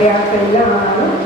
நிறைய ஆட்கள் இல்லை. ஆனாலும்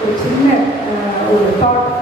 ஒரு சின்ன ஒரு தாட்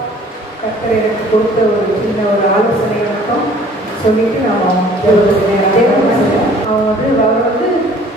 கர்த்தர் எனக்கு கொடுத்த ஒரு சின்ன ஒரு ஆலோசனையை மட்டும் சொல்லிட்டு நம்ம அவர் வந்து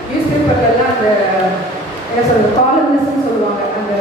நியூஸ் பேப்பர்லாம் அந்த என்ன சொல்றது காலம்னிஸ்ட்னு சொல்லுவாங்க. அந்த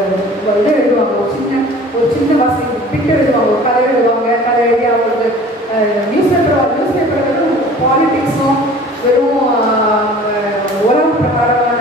இதை எழுதுவாங்க, ஒரு சின்ன வாசி பிட்டு எழுதுவாங்க, ஒரு கதை எழுதுவாங்க. கதை எழுதி அவங்களுக்கு நியூஸ் பேப்பர் வெறும் பாலிடிக்ஸும் வெறும் உலக பிரகாரமான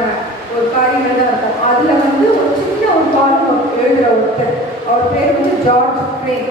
ஒரு காரியங்கள் தான் இருக்கும். அதில் வந்து ஒரு சின்ன ஒரு காலம் எழுதுகிற ஒருத்தர், அவர் பேர் வந்து ஜார்ஜ் கிரேன்.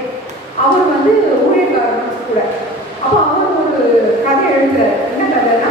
அவர் வந்து ஊழியக்காரன் கூட. அப்போ அவர் ஒரு கதை எழுதுறாரு. என்ன கதைன்னா,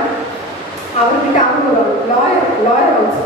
அவர்கிட்ட அவர் ஒரு லாயர் ஹவுஸ்,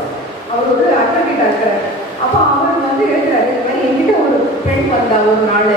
அவர் ஒரு அட்வொகேட்டாக இருக்கிறார். அப்போ அவர் வந்து எழுதுறாரு, இந்த மாதிரி என்கிட்ட ஒரு பெண் வந்தா ஒரு நாள்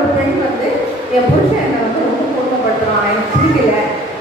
ஒரு பெண் வந்து, என் புருஷன் என்னை வந்து ரொம்ப கொடுமைப்படுத்துறான், எனக்கு பிடிக்கல,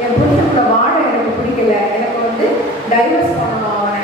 என் புருஷனோட வாழ எனக்கு பிடிக்கல, எனக்கு வந்து டைவர்ஸ் பண்ணணும் அவனை.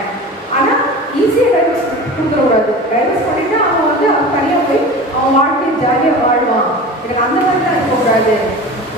ஆனால் ஈஸியாக டைவர்ஸ் கொடுத்துடக்கூடாது. டைவர்ஸ் பண்ணிவிட்டு அவன் வந்து அவன் தனியாக போய் அவன் வாழ்க்கையை ஜாலியாக வாழ்வான். எனக்கு அந்த மாதிரி தான் இருக்கக்கூடாது.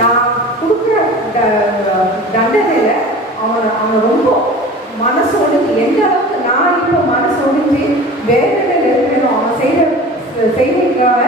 நான் கொடுக்குற தண்டனையில் அவனை ரொம்ப மனசு ஒழிஞ்சு, எந்த அளவுக்கு நான் இப்போ மனசு ஒழிஞ்சு வேதனையில் இருக்கிறேனோ, அவன் செய்திக்காக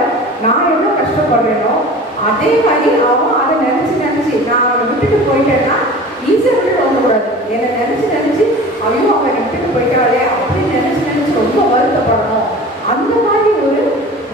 நான் என்ன கஷ்டப்படுறேனோ அதே மாதிரி அவன் அதை நினச்சி நான் அவனை விட்டுட்டு போயிட்டேன்னா ஈஸியாக விட்டுட்டு வந்துக்கூடாது. என்னை நினச்சி ஐயோ அவன் விட்டுட்டு போயிட்டாலே அப்படின்னு நினச்சி ரொம்ப வருத்தப்படணும். அந்த மாதிரி ஒரு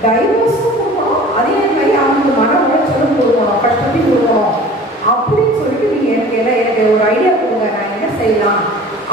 டைவர்ஸும் கொடுக்கணும், அதே மாதிரி அவனுக்கு மன உளைச்சலும் கொடுக்கணும், கஷ்டத்தையும் கொடுக்கணும் அப்படின்னு சொல்லிட்டு நீங்கள் எனக்கு ஒரு ஐடியா கொடுங்க, நான் என்ன செய்யலாம்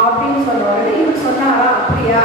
அப்படின்னு சொன்ன உடனே இவர் சொன்னாரா, அப்படியா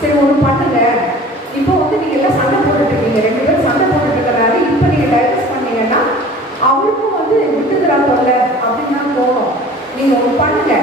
சரி ஒன்று பண்ணுங்க. இப்போ வந்து நீங்கள் எல்லாம் சண்டை போட்டுருக்கீங்க, 2 பேரும் சண்டை போட்டுருக்கனால இப்போ நீங்கள் டைவர்ஸ் பண்ணீங்கன்னா அவருக்கும் வந்து விட்டுதரா தொல்லை அப்படின்னு தான் தோணும். நீங்கள் ஒன்று பண்ணுங்க,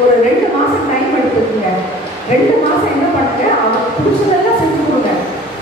ஒரு 2 மாதம் டைம் எடுத்துக்கோங்க. 2 மாதம் என்ன பண்ணுங்க, அவருக்கு பிடிச்சதெல்லாம் செஞ்சு கொடுங்க.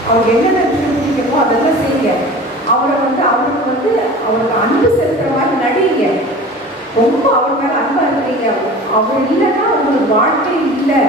அவருக்கு என்னென்ன விஷயம் பிடிக்கணுமோ அதெல்லாம் செய்யுங்க. அவருக்கு வந்து அவருக்கு அன்பு செலுத்துகிற மாதிரி நடிங்க. ரொம்ப அவர் மேலே அன்பாக இருக்கிறீங்க, அவர் இல்லைன்னா உங்களுக்கு வாழ்க்கை இல்லை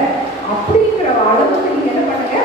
அப்படிங்கிற அளவுக்கு நீங்கள் என்ன பண்ணுங்க,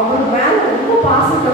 அவர் மேலே ரொம்ப பாசத்தை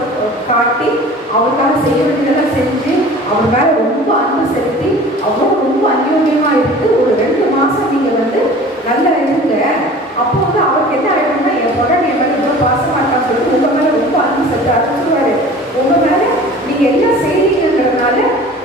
காட்டி அவருக்காக செய்ய வேண்டியதெல்லாம் செஞ்சு அவர் மேலே ரொம்ப அன்பு செலுத்தி அவரோட ரொம்ப அந்யோன்யமாக இருந்து ஒரு 2 மாதம் நீங்கள் வந்து நல்லா இருங்க. அப்போ வந்து அவருக்கு என்ன ஆகிடும்னா, என் பொண்ணு என் மேலே ரொம்ப பாசமாக இருக்கான்னு சொல்லிட்டு உங்கள் மேலே ரொம்ப அன்பு செலுத்த ஆரம்பிச்சுருவாரு. உங்கள் மேலே நீங்கள் எல்லாம் செய்றீங்கிறதுனால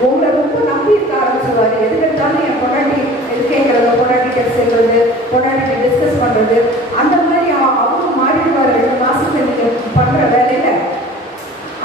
உங்களை ரொம்ப நம்பி இருக்க ஆரம்பிச்சுருவாரு. எதுக்கு எடுத்தாலும் என் பொண்டாட்டி எது கேட்கறது, பொண்டாட்டிகிட்ட செய்வது, பொண்டாட்டிகிட்ட டிஸ்கஸ் பண்ணுறது, அந்த மாதிரி அவங்க மாறிடுவார். 2 மாதத்துல நீங்கள் பண்ணுற வேலையில்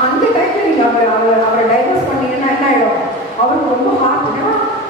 அந்த டைமில் நீங்கள் அவரை டைவர்ஸ் பண்ணீங்கன்னா என்ன ஆகிடும், அவருக்கு ரொம்ப ஹார்ட்னா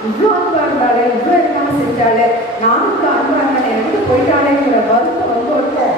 இவ்வளோ அன்பாக இருந்தாலே, இவ்வளோ இருக்காமல் செஞ்சாலே, நானும் அன்பாக இருந்தாலே, எனக்கு போயிட்டாலேங்கிற வருத்தம் ரொம்ப இருக்கும்.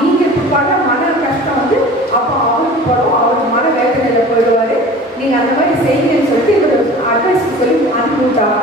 நீங்கள் இப்போ படுற மன கஷ்டம் வந்து அப்போ அவருக்கு படும், அவருக்கு மன வேதனையில் போயிடுவார். நீங்கள் அந்த மாதிரி செய்யுங்கன்னு சொல்லிட்டு இவர் அட்வைஸ் சொல்லி அனுப்பிவிட்டார்.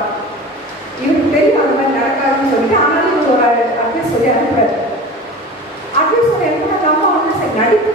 இவருக்கு தெரியும் அந்த மாதிரி நடக்காதுன்னு சொல்லிட்டு, ஆனாலும் இவர் ஒரு அட்வைஸ் சொல்லி அனுப்புறாரு. அட்வைஸ் சொல்லி அனுப்புனா அந்த அம்மா வந்து சரி நடிப்பு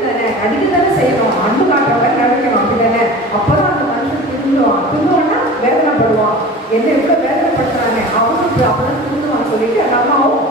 தானே செய்யணும், அன்பு காட்டுற மாதிரி நடிக்கணும் அப்படி தானே, அப்போ தான் அந்த மனுஷன் திருந்துவான்னா வேதனைப்படுவான். என்ன எவ்வளோ வேதனைப்படுத்துறாங்க அவனுக்கு அப்போதான் திருந்துவான்னு சொல்லிட்டு அந்த அம்மாவும்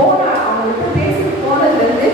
அவங்கள்ட்ட பேசிட்டு போனதுலேருந்து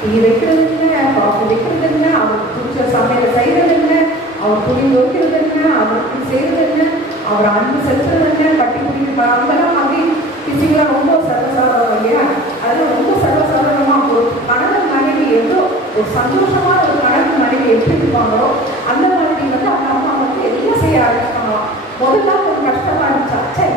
டீ வைக்கிறது என்ன, காஃபி வைக்கிறது என்ன, அவருக்கு பிடிச்ச சமையலை செய்கிறது என்ன, அவர் துணி துவைக்கிறது என்ன, அவருக்கு செய்கிறது என்ன, அவர் அன்பு செலுத்துறது என்ன, கட்டி பிடிக்க அங்கெல்லாம் அப்படி பிசிக்கலாக ரொம்ப சர்வசாதாரணம் இல்லையா, அதெல்லாம் ரொம்ப சர்வசாதாரணமாக ஒரு கணவன் மனைவி எவ்வளோ ஒரு சந்தோஷமான ஒரு கணவன் மனைவி எப்படி இருப்பாங்களோ அந்த மாதிரி வந்து அந்த அம்மா வந்து எல்லாம் செய்ய ஆரம்பிச்சாங்களாம். முதல்ல ஒரு கஷ்டமாக இருந்துச்சா, சரி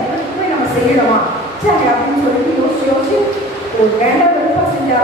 எனக்கு போய் நம்ம செய்யணுமா சரி அப்படின்னு சொல்லிட்டு யோசிச்சு ஒரு வேண்டாம் வெறுப்பாக செஞ்சா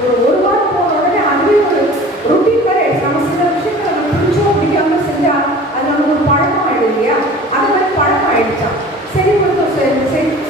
ஒரு வாரம் போன உடனே அதுவே ஒரு ரொட்டீன் மாதிரி ஆயிடுச்சு. நம்ம சில விஷயங்களை நம்ம பிடிச்சோம் பிடிக்காம செஞ்சா அது நமக்கு ஒரு பழக்கம் ஆயிடும் இல்லையா, அது மாதிரி பழக்கம் ஆயிடுச்சான். சரி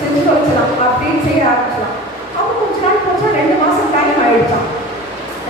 செஞ்சு வச்சலாம் அப்படின்னு செய்ய ஆரம்பிச்சலாம். அவங்க கொஞ்ச நாள் போச்சா 2 மாதம் டைம் ஆயிடுச்சான்.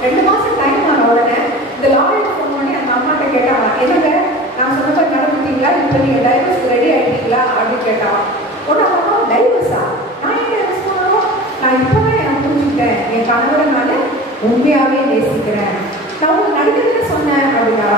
2 மாதம் டைம் ஆன உடனே இந்த லாயர் போனோடனே அந்த அம்மாட்ட கேட்டாங்க, என்னங்க நான் சொன்ன மாதிரி நடந்துட்டீங்களா, இப்போ நீங்கள் டைவர்ஸ் ரெடி ஆகிட்டீங்களா அப்படின்னு கேட்டாங்க. உடனே அம்மா டைவர்ஸா, நான் ஏன் டைவர்ஸ் பண்ணணும், நான் இப்போ தான் எனக்கு புரிஞ்சுக்கிட்டேன், என் கணவரை நான் உண்மையாகவே நேசிக்கிறேன், நான் உங்களுக்கு நடிக்கிறதுல சொன்னேன் அப்படின்னா.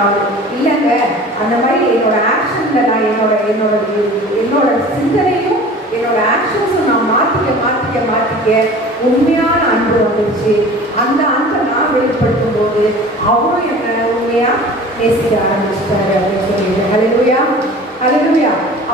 இல்லைங்க அந்த மாதிரி என்னோட ஆக்ஷனில் நான் என்னோட சிந்தனையும் என்னோட ஆக்ஷன்ஸும் நான் மாற்றிக்க உண்மையான அன்பு வந்துடுச்சு. அந்த அன்பை நான் வெளிப்படுத்தும் போது அவரும் என்னை உண்மையாக நேசிக்க ஆரம்பிச்சிட்டாரு அப்படின்னு சொல்லிட்டு ஹல்லேலூயா.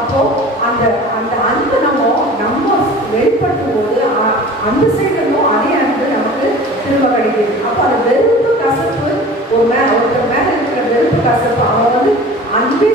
அப்போ அந்த அன்பு நம்ம வெளிப்படுத்தும் போது அன்பு செய்யணும், அதே அன்பு நமக்கு திரும்ப கிடைக்கும். வேண்டியது. அப்போ அந்த வெறுப்பு கசப்பு ஒருத்தர் மேல இருக்கிற வெறுப்பு கசப்பு அவன் வந்து அன்பே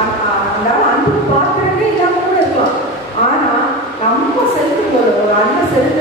அதனால அன்பு பாத்திரமே இல்லாம கூட இருக்கலாம். ஆனா நம்ம செலுத்தும் ஒரு அன்பை செலுத்த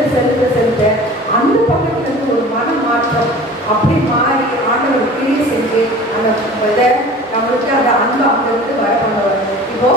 அந்த பக்கத்துல இருந்து ஒரு மன மாற்றம் அப்படி மாறி ஆண்டவர் கிரியை செஞ்சு அந்த இதை நம்மளுக்கு அந்த அன்பு அங்கிருந்து வர பண்ணுவார். இப்போ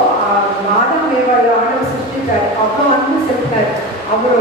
ஆதாம் ஏவாள் ஆண்டவர் சிருஷ்டித்தார், அவ்வளோ அன்பு செலுத்தினார். அவர்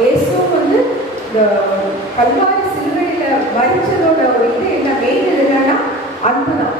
இயேசுவும் வந்து இந்த கல்வாரி சிலுவையில மரிச்சதோட ஒரு இது என்ன மெயின் என்னன்னா அன்பு தான்.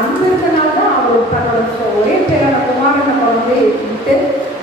அன்பு இருக்கனால தான் அவர் தன்னோட ஒரே பேரான குமாரன் நம்ம வந்து விட்டு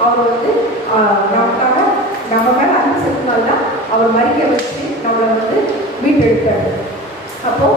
அவர் வந்து நமக்காக நம்ம மேல அன்பு செலுத்தினால்தான் அவர் மறிக்க வச்சு நம்மளை வந்து மீட்டெடுத்தாரு. அப்போ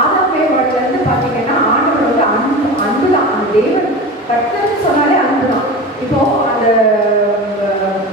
ஆதாம் ஏவாள்ல இருந்து பார்த்தீங்கன்னா ஆண்டவர் வந்து அன்பு தான். அந்த தேவன் கர்த்தர்னு சொன்னாலே அன்பு தான். இப்போ அந்த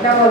நம்ம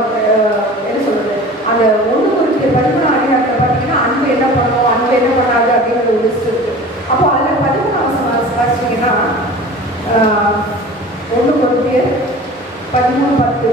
என்ன சொல்றது அந்த 1:13 அதிகாரத்தில் பார்த்தீங்கன்னா அன்பு என்ன பண்ணும் அன்பு என்ன பண்ணாது அப்படிங்கிற ஒரு லிஸ்ட் இருக்கு. அப்போ அதில் 13 வாசிச்சீங்கன்னா 1:13:10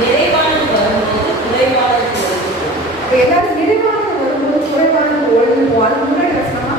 நிறைவானது வரும்போது குறைவானது எல்லாரும் நிறைவானது வரும்போது குறைவானது ஒழுங்கு அது முன்னாடி ரசனமா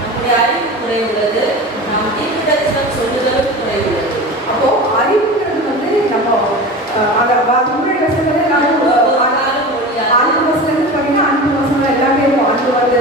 நம்முடைய அறிவு குறை உள்ளது, நாம் தீர்க்கதரிசனம் சொல்லுதலும் குறை உள்ளது. அப்போ அறிவுங்கிறது வந்து நம்ம அந்த முன்னாடி ரசனத்துல அன்பு வசனம் பார்த்தீங்கன்னா அன்பு வசனம் எல்லாமே இருக்கும். அன்பு வந்து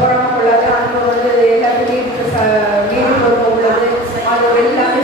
புறமா உள்ளது, அன்பு வந்து எல்லாத்துலேயும் நீதி பொறுமை உள்ளது, அது எல்லாமே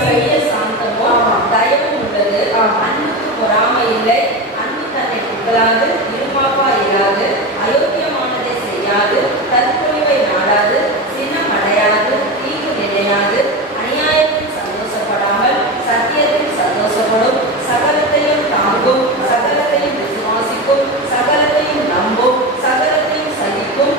சாந்தமோ தயவும் உள்ளது, அன்புக்கு பொறாமை இல்லை, அன்பு தன்னை புகழாது, இருமாப்பா இராது, அயோக்கியமானதை செய்யாது, தற்பொழிவை நாடாது, சின்னம் அடையாது, தீங்கு நினையாது, அநியாயத்தில் சந்தோஷப்படாமல் சத்தியத்தில் சந்தோஷப்படும், சகலத்தையும் தாங்கும், சகலத்தையும் விசுவாசிக்கும், சகலத்தையும் நம்பும், சகலத்தையும் சகிக்கும்,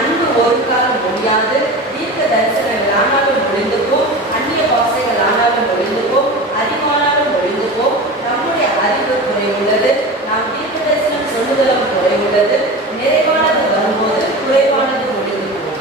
அன்பு ஒரு காலம் முடியாது, தீர்க்க தரிசனங்கள் ஆனாலும் முடிந்துக்கும், அந்நிய பாசைகள் ஆனாலும் முடிந்துக்கும், அறிவானாலும் முடிந்துக்கும், நம்முடைய அறிவு குறை உள்ளது, நாம் தீர்க்க தரிசனம் சொல்லுதலும் குறை உள்ளது, நிறைவானது வரும்போது குறைவானது முடிந்துக்கும்.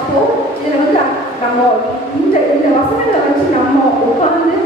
அப்போ இதுல வந்து நம்ம இந்த வசனங்களை வச்சு நம்ம உட்கார்ந்து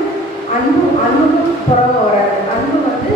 அன்புக்கும் புறமா வராது. அன்பு வந்து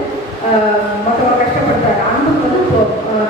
மற்றவங்க கஷ்டப்படுறாங்க, அன்புக்கு வந்து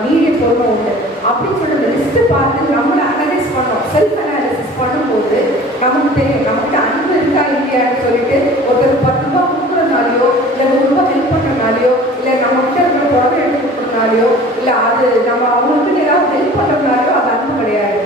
மீடிய பொறுமை உண்டு அப்படின்னு சொல்லிட்டு லிஸ்ட் பார்த்து நம்மளை அனலைஸ் பண்ணோம். செல்ஃப் அனாலிசிஸ் பண்ணும்போது நமக்கு தெரியும் நம்மகிட்ட அன்பு இருக்கா இல்லையான்னு சொல்லிட்டு ஒருத்தர் 10 ரூபாய் கொடுக்குறதுனாலையோ இல்லை 100 ரூபாய் ஹெல்ப் பண்ணுறதுனாலையோ இல்லை நம்மகிட்ட இருக்கிற புடவை எடுத்து கொடுக்குறதுனாலையோ இல்லை அது நம்ம அவங்களுக்கு ஏதாவது ஹெல்ப் பண்ணுறதுனாலையோ அது அன்பு கிடையாது.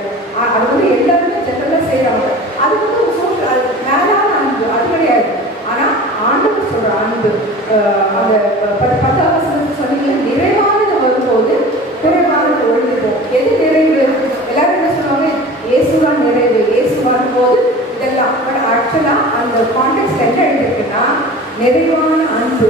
அது வந்து எல்லாருமே ஜெனரலாக செய்கிறாங்க. அது வந்து ஒரு சோஷியல் அது மேலான அன்பு அது கிடையாது. ஆனால் ஆண்டவர் சொல்கிற அன்பு அந்த 10ஆம் வசனத்தில் சொன்னீங்க நிறைவானது வரும்போது குறைவானது ஒழுங்குவோம். எது நிறைவு? எல்லாரும் என்ன சொல்லுவாங்க இயேசுதான் நிறைவு, இயேசு வரும்போது இதெல்லாம். பட் ஆக்சுவலாக அந்த கான்டெக்ட் என்ன எழுதிருக்குன்னா நிறைவான அன்பு.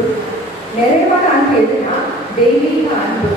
நிறைவான அன்பு எதுனா தெய்வீக அன்பு,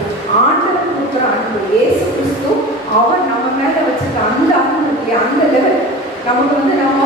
ஆண்டவர் கொடுக்குற அன்பு. இயேசு கிறிஸ்து அவன் நம்ம மேலே வச்சுருக்க அந்த அன்பு அந்த லெவல் நமக்கு வந்து நம்ம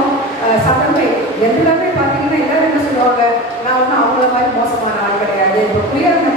சட்டமே எல்லாமே பார்த்தீங்கன்னா எல்லாரும் என்ன சொல்லுவாங்க நான் வந்து அவங்கள மாதிரி மோசமான ஆள் கிடையாது. இப்போ குயர்னு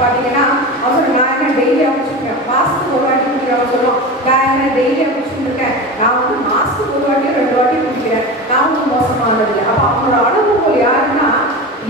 பார்த்தீங்கன்னா அவன் நான் என்ன டெய்லி அமைச்சிருக்கேன், மாதத்துக்கு ஒரு வாட்டி குடிக்கிறவங்க சொல்லுவோம் நான் என்ன டெய்லி அமைச்சுட்டு இருக்கேன், நான் வந்து மாதத்துக்கு ஒரு வாட்டியோ 2 வாட்டி குடிக்கிறேன், நான் வந்து மோசமானதில்லை. அப்போ அவங்களோட அளவுகோல் யாருன்னா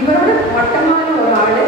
இவரோட மட்டமான ஒரு ஆள்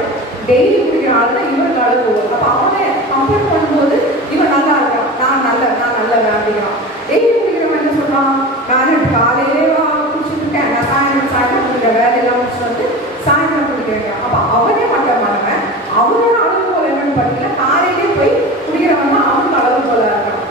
டெய்லி குடிக்கிற ஆள் தான் இவருக்கு அளவுகோல். அப்போ அவனை கம்பேர் பண்ணும்போது இவன் நல்லா இருக்கான், நான் நல்லவன் அப்படிங்கிறான். டெய்லி குடிக்கிறவன் என்ன சொல்கிறான் நான் காலையிலே குடிச்சுட்டு இருக்கேன், நான் சாயந்தரம் குடிக்கிறேன், வேலையெல்லாம் முடிச்சுட்டு வந்து சாயந்தரம் குடிக்கிறேன். அப்போ அவனே மட்டமானவன். அவனோட அளவுகோல் என்னன்னு பார்த்தீங்கன்னா காலையிலே போய் குடிக்கிறவன் தான் அவனுக்கு அளவுகோலாக இருக்கான்.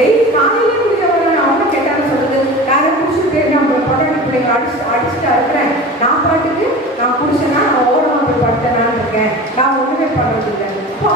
டெய்லி காலையிலே குடிக்கிறவன் அவனை கேட்டான்னு சொல்லுது நான் குடிச்சுட்டு நம்ம பொட்டாட்டி பிள்ளைங்க அடிச்சுட்டு இருக்கிறேன், நான் பாட்டுக்கு நான் குடிச்சேன்னா நான் ஓரமாக போய் படுத்தேனான்னு இருக்கேன், நான் ஒன்றுமே பண்ணுறது இல்லை. இப்போ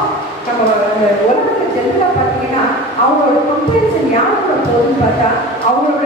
நம்ம அந்த உலகத்தில் ஜெனரலாக பார்த்தீங்கன்னா அவங்களோட கம்பேரிசன் யாரோட போகுதுன்னு பார்த்தா அவங்களோட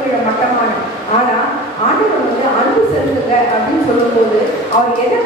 கீழே மட்டமான. ஆனால் ஆண்டவர் வந்து அன்பு செலுத்துங்க அப்படின்னு சொல்லும்போது அவர் எதை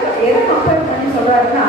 கம்பேர் பண்ணி சொல்கிறாருன்னா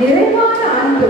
நிறைவான அன்பு,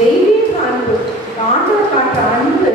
தெய்வீக அன்பு, ஆண்டவர் காட்டுற அன்பு.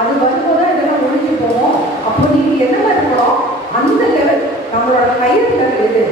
அது வரும்போது இதெல்லாம் ஒழிஞ்சு போவோம். அப்போ நீங்கள் என்ன இருக்கணும் அந்த லெவல் நம்மளோட ஹையர் லெவல் எது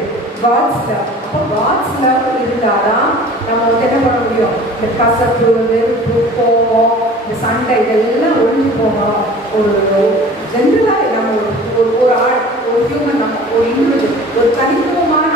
காட்ஸ் லவ். அப்போ காட்ஸ் லவ் இருந்தால்தான் நம்ம வந்து என்ன பண்ண முடியும். இந்த கசப்பு வெறுப்பு கோபம் இந்த சண்டை இதெல்லாம் ஒழிஞ்சு போகணும். ஒரு ஜென்ரலாக நம்ம ஒரு ஆள் ஒரு ஹியூமன் நம்ம ஒரு இண்டிவிஜுவல் ஒரு தனித்துவமான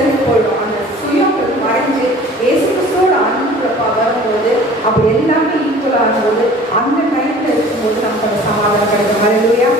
செல்ஃப் போயிடும், அந்த சுயங்கள் மறைஞ்சு இயேசு கிறிஸ்துவோட அன்பு வரும்போது அப்படி எல்லாமே ஈக்குவல் ஆகும்போது அந்த டைம்ல இருக்கும்போது நமக்கு அந்த சமாதானம் கிடைக்கும். ஹல்லேலூயா.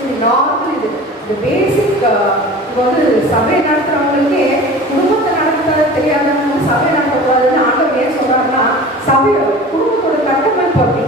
இது நார்மல், இது பேசிக். இப்போ வந்து சபை நடத்துறவங்களுக்கே குடும்பத்தை நடத்துறது தெரியாதவங்க சபை நடத்தக்கூடாதுன்னு ஆண்டவர் ஏன் சொல்றாருன்னா, சபையோட குடும்பத்தோட கட்டமைப்பு அப்படி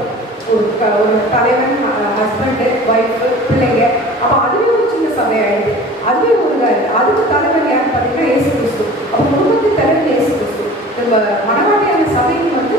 ஒரு தலைவன், ஹஸ்பண்டு, ஒய்ஃபு, பிள்ளைங்க. அப்போ அதுவே ஒரு சின்ன சபையாயிடுது, அதுவே ஒரு அதுக்கு தலைவன் யாருன்னு பார்த்தீங்கன்னா இயேசு கிறிஸ்து. அப்போ குடும்பத்தின் தலைவன் இயேசு கிறிஸ்து. நம்ம மனவாட்டியான சபைக்கு வந்து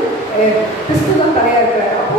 கிறிஸ்து தான் தலையாக இருக்கிறாரு. அப்போ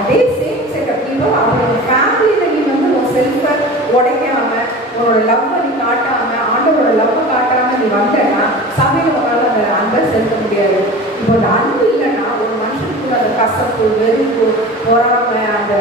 அதே சேம் செட்டப். இப்போ அவரோட ஃபேமிலியில் நீ வந்து உன் செல்ஃபை உடைக்காம, உன்னோட லவ்வை நீ காட்டாம, ஆண்டவரோட லவ்வை காட்டாம நீ வந்தேன்னா சபையில் உங்களால் அந்த அன்பை செலுத்த முடியாது. இப்போ அந்த அன்பு இல்லைன்னா ஒரு மனுஷனுக்குள்ள அந்த கசப்பு, வெறுப்பு, பொறாமை, அந்த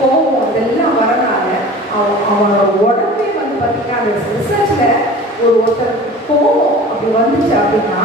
கோபம் இதெல்லாம் வரனால அவனோட உடம்பே வந்து பார்த்தீங்கன்னா அந்த ரிசர்ச்சில் ஒருத்தருக்கு கோபம் அப்படி வந்துச்சு அப்படின்னா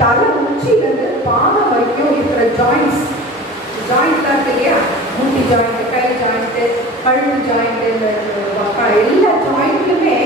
தலை உச்சியிலேருந்து பாதம் வரைக்கும் இருக்கிற ஜாயின்ட்ஸ் தான் இருக்கு இல்லையா, முட்டி ஜாயிண்ட்டு, கை ஜாயிண்ட்டு, கழுத்து ஜாயிண்ட்டு, எல்லா ஜாயிண்ட்லுமே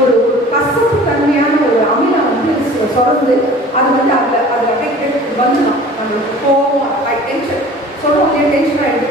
ஒரு கசப்பு தன்மையான ஒரு அமிலம் வந்து சுரந்து அது வந்து அதில் அப்படியே வந்துடும். நம்மளுக்கு கோபம், டென்ஷன் சொல்லுவோம் இல்லையா, டென்ஷன் ஆகிடுது.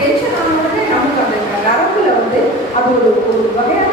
டென்ஷன் ஆன உடனே நமக்கு அந்த நரம்புல வந்து அது ஒரு வகையான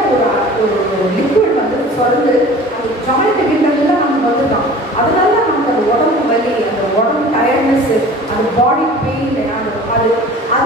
ஒரு லிக்விட் வந்து சுரந்து அந்த ஜாயிண்ட் கிட்டலாம் நமக்கு வந்துடும். அதனால தான் நமக்கு அந்த உடம்பு வலி, அந்த உடம்பு டயர்ட்னஸ், அந்த பாடி பெயின், அது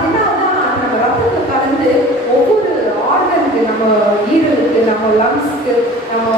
என்ன ஆகுதுன்னா நம்ம ரத்தத்தில் கலந்து ஒவ்வொரு ஆர்கனுக்கு, நம்ம ஈரலுக்கு, நம்ம லங்ஸுக்கு, நம்ம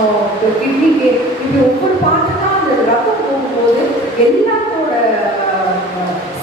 கிட்னிக்கு, இப்படி ஒவ்வொரு பார்ட்டுனா அந்த ரத்தம் போகும்போது எல்லாத்தோட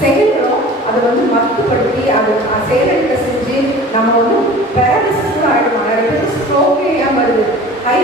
செயல்களும் அதை வந்து மறுத்துப்படுத்தி அது செயலெடுக்க செஞ்சு நம்ம வந்து பேரலிசிஸ் கூட ஆகிடுவோம். நிறைய பேருக்கு ஸ்ட்ரோக்கே ஏன் வருது, ஹை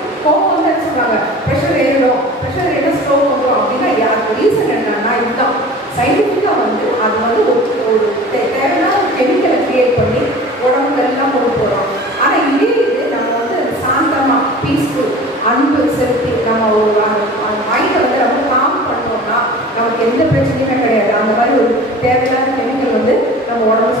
கோபம் வந்து என்ன சொல்கிறாங்க, ப்ரெஷர் ஏறிடும், ப்ரெஷர் ஏறினா ஸ்ட்ரோக் வந்துடும் அப்படின்னா யாருக்கு ரீசன் என்னன்னா இதுதான். சயின்டிஃபிக்காக வந்து அது வந்து ஒரு தேவையான கெமிக்கலை கிரியேட் பண்ணி உடம்புல எல்லாம் கொண்டு போகிறோம். ஆனால் இதே இது நம்ம வந்து சாந்தமாக பீஸ்ஃபுல் அன்பு செலுத்தி நம்ம ஒரு அந்த மைண்டை வந்து ரொம்ப காம் பண்ணோம்னா நமக்கு எந்த பிரச்சனையுமே கிடையாது. அந்த மாதிரி ஒரு தேவையான கெமிக்கல் வந்து நம்ம உடம்பு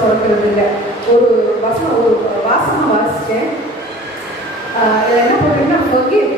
சுரக்கிறது இல்லை. ஒரு வாசமாக வாசித்தேன். இதில் என்ன பண்ணுறீங்கன்னா, forgive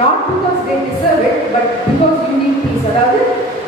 not because they deserve it but because you need peace. அதாவது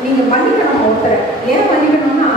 நீங்கள் மன்னிக்கணும் ஒருத்தரை. ஏன் மன்னிக்கணும்னா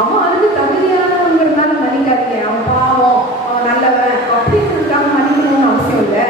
அவன் அதுக்கு தகுதியானவங்கிறதுனால மன்னிக்காதீங்க. அவன் பாவம், அவன் நல்லவன் அப்படிங்கிறதுக்காக மன்னிக்கணும்னு அவசியம் இல்லை.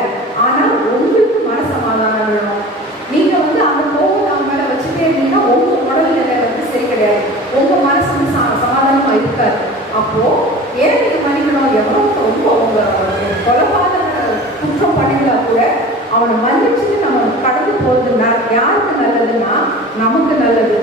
ஆனால் உங்களுக்கு மனசமாதானம் வேணும். நீங்கள் வந்து அந்த கோபத்தை அவன் மேலே வச்சுட்டே இருந்தீங்கன்னா உங்கள் உடல்நிலை வந்து சரி கிடையாது, உங்கள் மனசு வந்து சமாதானமாக இருக்காது. அப்போது ஏன் நீங்கள் மன்னிக்கணும்? எவ்வளோ ரொம்ப உங்கள் கொலைபாதக குற்றம் பண்ணிங்களா கூட அவனை மன்னிச்சுட்டு நம்ம கடந்து போகிறது யாருக்கு நல்லதுன்னா நமக்கு நல்லது.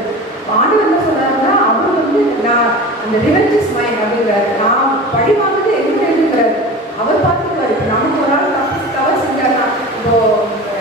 ஆண்டவர் என்ன சொல்கிறாருன்னா, அவர் வந்து நான் அந்த ரிவெஞ்ச் மைண்ட் அப்படிங்கிறாரு. நான் பழி வாங்குறது எங்கே இருக்கிறாரு, அவர் பார்த்துக்குவார். இப்போ நமக்கு ஒரு ஆள் தவறு செஞ்சாருன்னா, இப்போ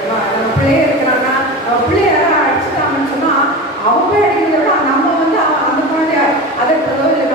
நம்ம பிள்ளைய இருக்கிறாங்கன்னா, நம்ம பிள்ளைய யாராவது அடிச்சுட்டாங்கன்னு சொன்னால் அவங்க அடிக்கிறத விட நம்ம வந்து அந்த குழந்தைய அதற்கிறதோ இல்லை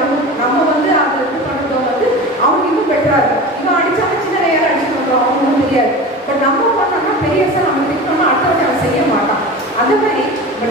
நம்ம வந்து அதை இது பண்ணுறதோ வந்து அவங்க இன்னும் பெட்டராக இருக்கும். இவன் அடித்தாங்க சின்ன யாரும் அடிச்சுட்டு வந்துடும், அவங்களும் தெரியாது. பட் நம்ம பண்ணோம்னா பெரியசாக நம்ம திட்டோம்னா அடுத்தவங்க அவன் செய்ய மாட்டான். அந்த மாதிரி இப்போ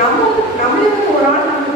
நம்மளே வந்து ஒரு ஆள் நமக்கு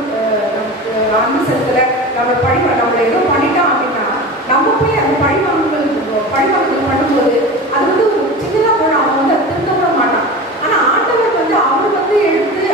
அன்பு செலுத்தலை, நம்மளை ஏதோ பண்ணிட்டான் அப்படின்னா நம்ம போய் அந்த பழிவாங்கல் பண்ணும்போது அது வந்து ஒரு சின்னதாக போனால் அவன் வந்து அதை திருத்த விட மாட்டான். ஆனால் ஆண்டவர் வந்து அவர் வந்து எடுத்து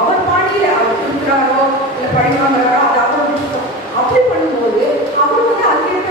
அவர் பாணியில் அவர் திருத்துறாரோ இல்லை பழிவாங்குறாரோ அது அவர் விஷயம். அப்படி பண்ணும்போது அவர் வந்து அதுக்கேற்ற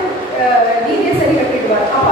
நீதியை சரி கட்டிடுவார். அப்போ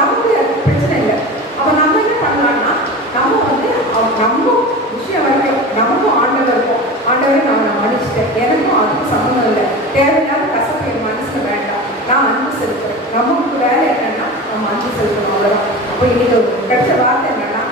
நமக்கு பிரச்சனை இல்லை. அப்போ நம்ம என்ன பண்ணலாம்னா, நம்ம வந்து நம்ம விஷயம் வரைக்கும் நமக்கும் ஆண்டவர் இருக்கும். ஆண்டவரை நான் மன்னிச்சிட்டேன், எனக்கும் அதுக்கும் சம்மந்தம் இல்லை, தேவையில்லாத கசப்பு என் மனசில் வேண்டாம், நான் அன்பு செலுத்துறேன். நமக்கு வேலை என்னன்னா நம்ம அன்பு செலுத்தணும், அவ்வளோதான். அப்போ இன்னைக்கு கிடைச்ச வார்த்தை என்னன்னா,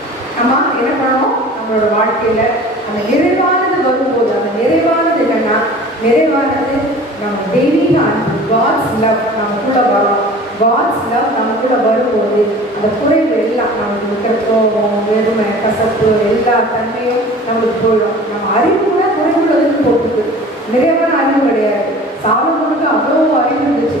நம்ம என்ன பண்ணணும், நம்மளோட வாழ்க்கையில் அந்த நிறைவானது வரும்போது, அந்த நிறைவானது என்னன்னா, நிறைவானது நம்ம தெய்வீக அன்பு, காட்ஸ் லவ் நம்ம கூட வரும். காட்ஸ் லவ் நம்ம கூட வரும்போது அந்த குறைவு எல்லாம் நமக்கு இருக்கிற கோபம், வெறுமை, கசப்பு எல்லா தன்மையும் நம்மளுக்கு போயிடும். நம்ம அறிவு கூட குறைவுள்ளதுன்னு போட்டுருக்கு, நிறைவான அறிவு கிடையாது. சாலமோனுக்கு அவ்வளோ அறிவு இருந்துச்சு,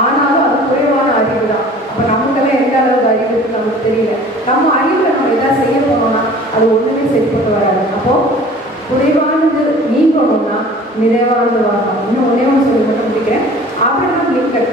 ஆனாலும் அது குறைவான அறிவு தான். அப்போ நமக்கெல்லாம் எந்த அளவுக்கு அறிவு இருக்குன்னு நமக்கு தெரியல. நம்ம அறிவில் நம்ம எதாவது செய்ய போனோம்னா அது ஒன்றுமே சரிப்பட்டு வராது. அப்போது குறைவானது நீங்கணும்னா நிறைவானது வாங்கணும். இன்னும் ஒன்றே ஒன்று சொல்லி மட்டும் முடிக்கிறேன். ஆபிரகாம் லிங்கன்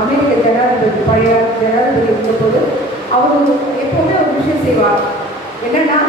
அமெரிக்க ஜனாதிபதி, பழைய ஜனாதிபதி இருந்தபோது அவர் எப்போவுமே ஒரு விஷயம் செய்வார். என்னன்னா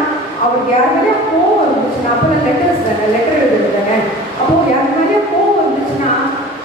அவருக்கு யார் மேலேயே கோவம் இருந்துச்சுன்னா, அப்போ லெட்டர்ஸ் தானே, லெட்டர் எழுதுறது தானே, அப்போது யார் மேலேயே கோவம் இருந்துச்சுன்னா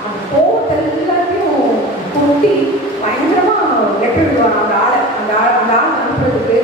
அந்த கோவத்தை எல்லாத்தையும் கொட்டி பயங்கரமாக லெட்டர் எழுதுவாங்க. அந்த ஆளை அனுப்புறதுக்கு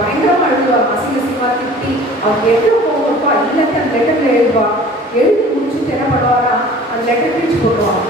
பயங்கரமாக எழுதுவார். அசிங்கமாக திட்டி அவருக்கு எவ்வளோ கோவம் இருக்கோ எல்லாத்தையும் அந்த லெட்டரில் எழுதுவார். எழுதி முடிச்சுட்டு என்ன பண்ணுவாரா, அந்த லெட்டர் கிழிச்சு போட்டுருவாங்க.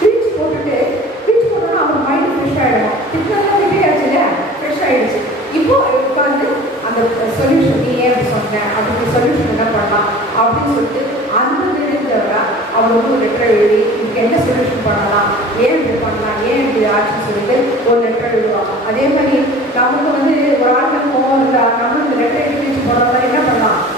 கிழிச்சு போட்டோன்னா அவர் மைண்ட் ஃப்ரெஷ் ஆகிடும். திட்டெல்லாம் திட்டியாச்சு இல்லையா, ஃப்ரெஷ் ஆகிடுச்சு. இப்போ உட்காந்து அந்த சொல்யூஷன், நீ ஏன் அப்படி சொன்ன, அதுக்கு சொல்யூஷன் என்ன பண்ணலாம் அப்படின்னு சொல்லிட்டு அந்த தெரிஞ்சவரை அவர் வந்து ஒரு லெட்டர் எழுதி இதுக்கு என்ன சொல்யூஷன் பண்ணலாம், ஏன் இப்படி பண்ணலாம், ஏன் இப்படி ஆச்சுன்னு சொல்லிட்டு ஒரு லெட்டர் எழுதுவாங்க. அதே மாதிரி நமக்கு வந்து ஒரு ஆளுக்கு கோவம் இருந்தால் நம்ம இந்த லெட்டர் எழுதி போனோம்னா என்ன பண்ணலாம்,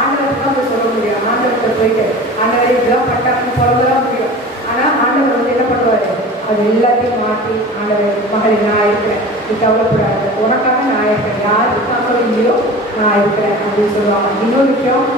ஆண்டவருக்கு தான் போய் சொல்ல முடியும். ஆண்டவர்கிட்ட போயிட்டு ஆண்டவரை இதெல்லாம் பட்டாங்கன்னு சொல்லதான் முடியும். ஆனால் ஆண்டவர் வந்து என்ன பண்ணுவார், அது எல்லாத்தையும் மாற்றி ஆண்டவர் மகளை நான் இருக்கிறேன், நீ கவலைப்படாது, உனக்காக நான் இருக்கேன், யார் இருக்காங்களோ இல்லையோ நான் இருக்கிறேன் அப்படின்னு சொல்லுவாங்க. இன்னொரு விஷயம்,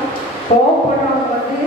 கோவப்படுறவங்க வந்து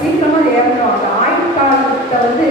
சீக்கிரமாக இறந்துருவாங்க. ஆயுள் காலத்தை வந்து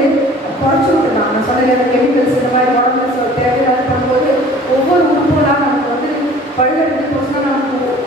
குறைச்சி விட்டுருந்தாங்க. நான் சொன்னது கெமிக்கல்ஸ் இந்த மாதிரி உடம்புல தேவையில்லாத பண்ணும்போது ஒவ்வொரு உறுப்புகளாக நமக்கு வந்து பழுதடைந்து போச்சுன்னா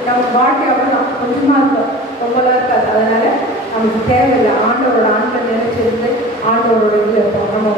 நமக்கு வாழ்க்கை அவ்வளோதான், கொஞ்சமாக இருக்கும், ரொம்பலாம் இருக்காது. அதனால் நமக்கு தேவையில்லை. ஆண்டவரோட ஆண்கள் நினைச்சிருந்து ஆண்டவரோட இதில் இருப்போம். நம்ம